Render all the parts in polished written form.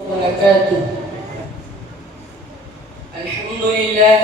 وبركاته. الحمد لله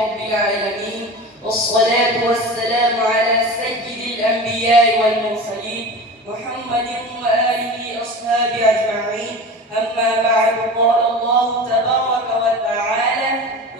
رب العالمين، والصلاة والسلام على سيد الأنبياء والمرسلين محمد وآله أصحابه أجمعين. أما بعد، قال الله تبارك وتعالى: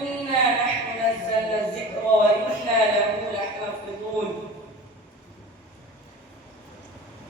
إنا نحن نزلنا الذكر وإنا له لحافظون.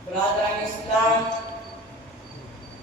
برادران اسلام،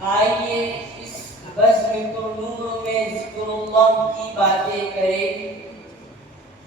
آئیے اس بزم نور میں ذکر اللہ کی باتیں کرے،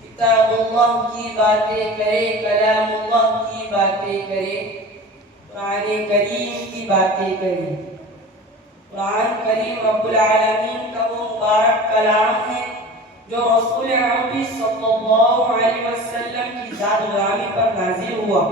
کتاب اللہ کی باتیں کرے، کلام اللہ کی باتیں کرے، قرآن کریم کی باتیں کرے۔ قرآن کریم رب العالمین کا وہ مبارک کلام ہے جو رسول عربی صلی اللہ علیہ وسلم کی ذات غرامی پر نازل ہوا۔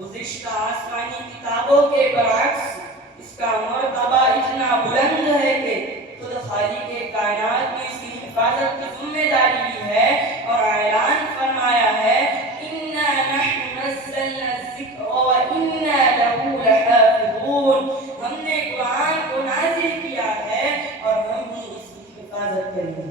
گزشتہ آسمانی کتابوں کے برعکس اس کا مرتبہ اتنا بلند ہے کہ خود خالق کائنات نے اس کی حفاظت کی ذمہ داری لی ہے اور اعلان فرمایا ہے: اِنَّا نَحْنُ نَزَّلْنَا الذِّكْرَ وَإِنَّا لَهُ لَحَافِظُونَ۔ ہم نے قرآن کو نازل کیا ہے اور ہم ہی اس کی حفاظت کریں گے۔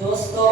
دوستو،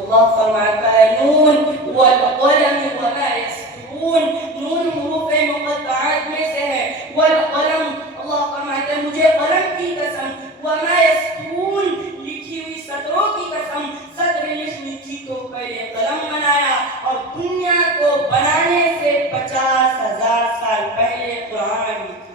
اللہ فرماتا ہے: نون والقلم وما یسطرون۔ نون حروف مقطعات میں سے ہے، والقلم اللہ فرماتا ہے مجھے قلم کی قسم، وما یسطرون لکھی ہوئی سطروں کی قسم۔ سطر لکھنی تھی تو پہلے قلم بنایا، اور دنیا کو بنانے سے 50,000 سال پہلے قرآن لکھا۔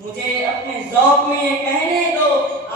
مجھے اپنے ذوق میں یہ کہنے دو،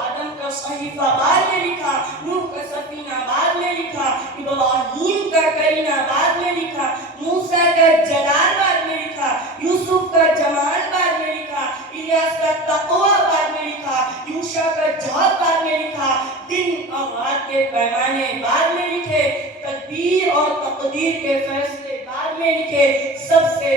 آدم کا صحیفہ بعد میں لکھا، نوح کا سفینہ بعد میں لکھا، ابراہیم کا کرینہ بعد میں لکھا، موسیٰ کا جلال بعد میں لکھا، یوسف کا جمال بعد میں لکھا، الیاس کا تقوی بعد میں لکھا، یوشع کا جہاد بعد میں لکھا، دن اور رات کے پیمانے بعد میں لکھے، تدبیر اور تقدیر کے فیصلے بعد میں لکھے، سب سے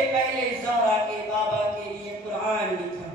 پہلے زہرا کے بابا کے لیے قرآن لکھا۔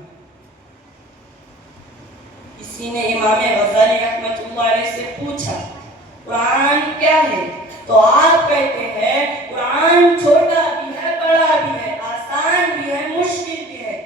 کسی نے امام غزالی رحمۃ اللہ علیہ سے پوچھا قرآن کیا ہے؟ تو آپ کہتے ہیں قرآن چھوٹا بھی ہے، بڑا بھی ہے، آسان بھی ہے، مشکل بھی ہے۔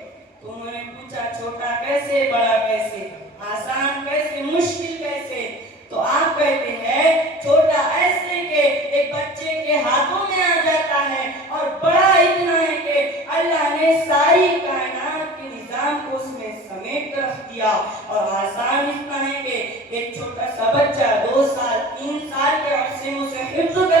تو انہوں نے پوچھا چھوٹا کیسے، بڑا کیسے، آسان کیسے، مشکل کیسے؟ تو آپ کہتے ہیں چھوٹا ایسے کہ ایک بچے کے ہاتھوں میں آ جاتا ہے، اور بڑا اتنا ہے کہ اللہ نے ساری کائنات کے نظام کو اس میں سمیٹ کر رکھ دیا، اور آسان اتنا ہے کہ ایک چھوٹا سا بچہ 2 سال 3 سال کے عرصے میں اسے حفظ کر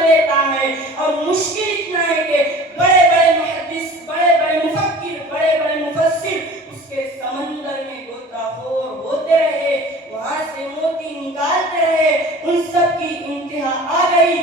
لیتا ہے، اور مشکل اتنا ہے کہ بڑے بڑے محدث، بڑے بڑے مفکر، بڑے بڑے مفسر اس کے سمندر میں غوطہ خور ہوتے رہے، وہاں سے موتی نکالتے رہے، ان سب کی انتہا آ گئی،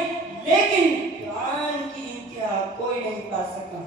لیکن قرآن کی انتہا کوئی نہیں پا سکا۔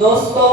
دوستو،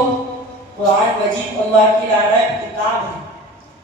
قرآن مجید اللہ کی لاریب کتاب ہے،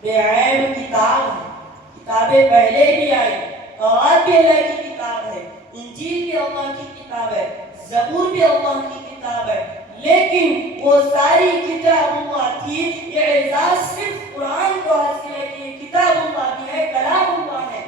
بے عیب کتاب ہے۔ کتابیں پہلے بھی آئی، تورات بھی اللہ کی کتاب ہے، انجیل بھی اللہ کی کتاب ہے، زبور بھی اللہ کی کتاب ہے، لیکن وہ ساری کتاب اللہ تھی۔ یہ اعزاز صرف قرآن کو حاصل ہے کہ یہ کتاب اللہ بھی ہے، کلام اللہ ہے۔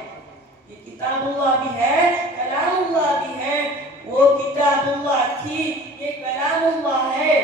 یہ کتاب اللہ بھی ہے، کلام اللہ بھی ہے۔ وہ کتاب اللہ تھی، یہ کلام اللہ ہے۔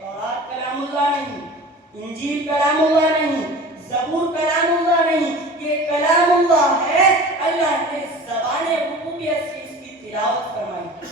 تورات کلام اللہ نہیں، انجیل کلام اللہ نہیں، زبور کلام اللہ نہیں، یہ کلام اللہ ہے۔ اللہ نے زبان ربوبیت سے اس کی تلاوت فرمائی۔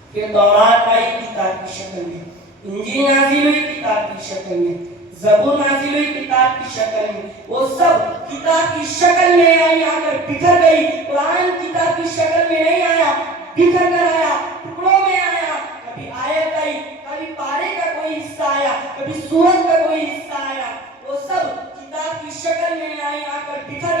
پھر تورات آئی کتاب کی شکل میں، انجیل نازل ہوئی کتاب کی شکل میں، زبور نازل ہوئی کتاب کی شکل میں، وہ سب کتاب کی شکل میں آئی، آ کر بکھر گئی۔ قرآن کتاب کی شکل میں نہیں آیا، بکھر کر آیا، ٹکڑوں میں آیا۔ کبھی آیت آئی، کبھی پارے کا کوئی حصہ آیا، کبھی سورت کا کوئی حصہ آیا، وہ سب کتاب کی شکل میں آئی، آ کر بکھر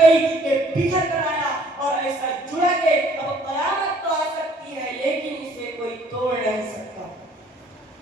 گئی، یہ بکھر کر آیا، اور ایسا جڑا کہ اب قیامت تو آ سکتی ہے لیکن اسے کوئی توڑ نہیں سکتا،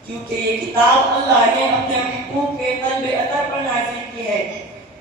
کیونکہ یہ کتاب اللہ نے اپنے محبوب کے قلب اطہر پر نازل کی ہے۔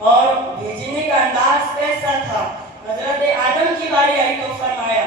اور بھیجنے کا انداز کیسا تھا؟ حضرت آدم کی باری آئی تو فرمایا،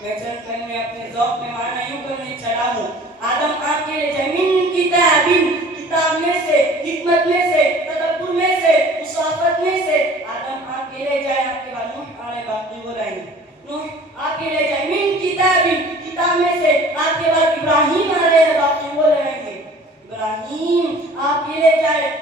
میں چند پن میں اپنے ذوق میں معنی یوں کرنے چلا ہوں، آدم آپ کے لیے زمین کتاب میں سے، حکمت میں سے، تدبر میں سے، مصافت میں سے آدم آپ کے لے جائے، آپ کے بعد نوح آنے باقی وہ رہیں گے، نوح آپ کے لے جائے من کتاب میں سے، آپ کے بعد ابراہیم آ رہے ہیں باقی وہ رہیں گے،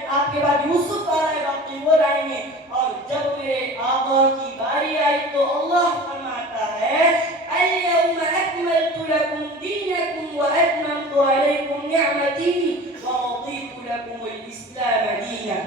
آپ کے بعد یوسف آ رہے باقی وہ لائیں گے. اور جب میرے آقا کی باری آئی تو اللہ فرماتا ہے اليوم اکملت لکم دینکم واتممت علیکم نعمتی ورضیت لکم الاسلام دینا.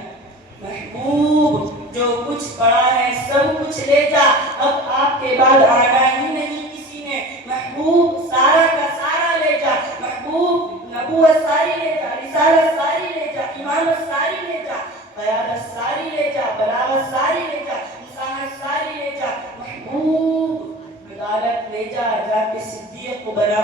محبوب جو کچھ پڑا ہے سب کچھ لے جا, اب آپ کے بعد آنا ہی نہیں کسی نے. محبوب سارا کا سارا لے جا. محبوب نبوت ساری لے جا, رسالت ساری لے جا, امامت ساری لے جا, قیادت ساری لے جا, بلاغت ساری لے جا, مساحت ساری لے جا. محبوب عدالت لے جا, جا کے صدیق کو بنا.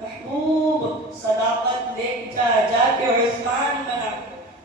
محبوب صداقت لے جا, جا کے عثمان بنا.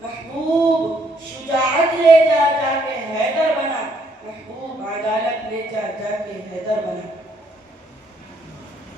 محبوب شجاعت لے جا, جا کے حیدر بنا. محبوب عدالت لے جا, جا کے حیدر بنا.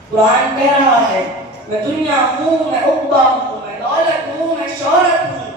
قرآن کہہ رہا ہے میں دنیا ہوں, میں عقبہ ہوں, میں دولت ہوں, میں شہرت ہوں,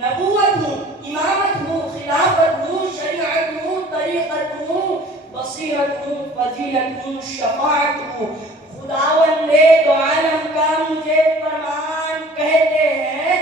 نبوت ہوں, امامت ہوں, خلافت ہوں, شریعت ہوں, طریقت ہوں, بصیرت ہوں, فضیلت ہوں, شفاعت ہوں. خداوند دو عالم کا مجھے فرمان کہتے ہیں,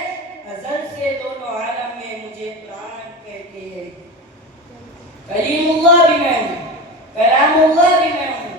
ازل سے دونوں عالم میں مجھے قرآن کہتے ہیں. کلیم اللہ بھی میں ہوں, کلام اللہ بھی میں ہوں,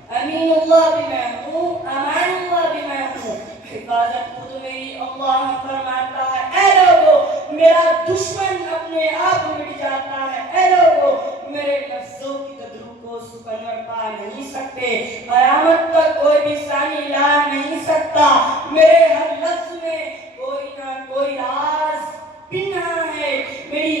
امین اللہ بھی میں ہوں, امان اللہ بھی میں ہوں. حفاظت خود میری اللہ فرماتا ہے اے لوگو میرا دشمن اپنے آپ مٹ جاتا ہے. اے لوگو میرے لفظوں کی تدرو کو سکنور پا نہیں سکتے, قیامت تک کوئی بھی ثانی لا نہیں سکتا. میرے ہر لفظ میں کوئی نہ کوئی راز پنہا ہے. میری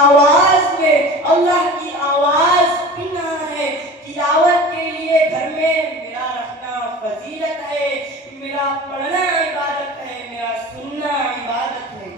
آواز میں اللہ کی آواز پنہا ہے. تلاوت کے لیے گھر میں میرا رکھنا فضیلت ہے, میرا پڑھنا عبادت ہے, میرا سننا عبادت ہے.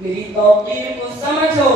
میری توقیر کو سمجھو,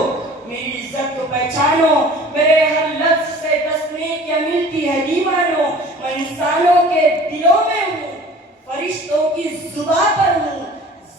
میری عزت کو پہچانو. میرے ہر لفظ سے تصدیق کیا ملتی ہے دیوانوں. میں انسانوں کے دلوں میں ہوں, فرشتوں کی زباں پر ہوں,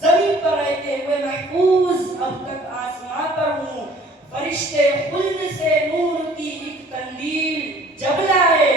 زمین پر رہتے ہوئے محفوظ اب تک آسمان پر ہوں. فرشتے خلد سے نور کی ایک قندیل جب لائے,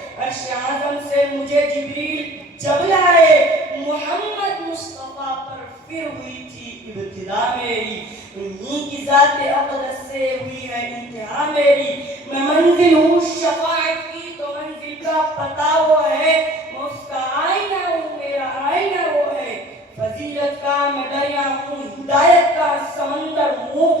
عرش اعظم سے مجھے جبریل جب لائے. محمد مصطفیٰ پر پھر ہوئی تھی ابتدا میری, انہی کی ذات اقدس سے ہوئی ہے انتہا میری. میں منزل ہوں شفاعت کی تو منزل کا پتہ وہ ہے, میں اس کا آئینہ ہوں, میرا آئینہ وہ ہے. فضیلت کا میں دریا ہوں, ہدایت کا سمندر ہوں,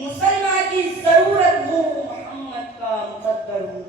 مسلمان کی ضرورت ہوں, محمد کا مقدر ہوں.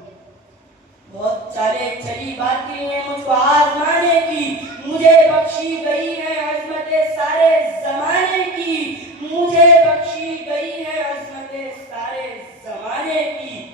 بہت چالے چلی باتیں ہیں مجھ کو آزمانے کی, مجھے بخشی گئی ہے عظمت سارے زمانے کی. مجھے بخشی گئی ہے عظمت سارے زمانے کی.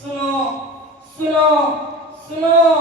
سنو سنو سنو,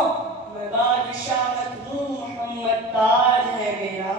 میں بادشاہت ہوں, محمد تاج ہے میرا.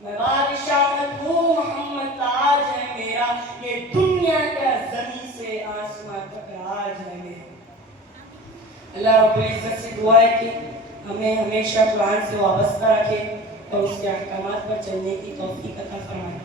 میں بادشاہت ہوں, محمد تاج ہے میرا. یہ دنیا کا زمین سے آسمان تک راج ہے میرا. اللہ رب العزت سے دعا ہے کہ ہمیں ہمیشہ قرآن سے وابستہ رکھے اور اس کے احکامات پر چلنے کی توفیق عطا فرمائے.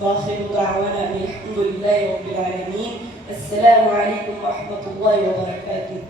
وآخر دعوانا الحمد للہ رب العالمین. السلام علیکم ورحمۃ اللہ وبرکاتہ.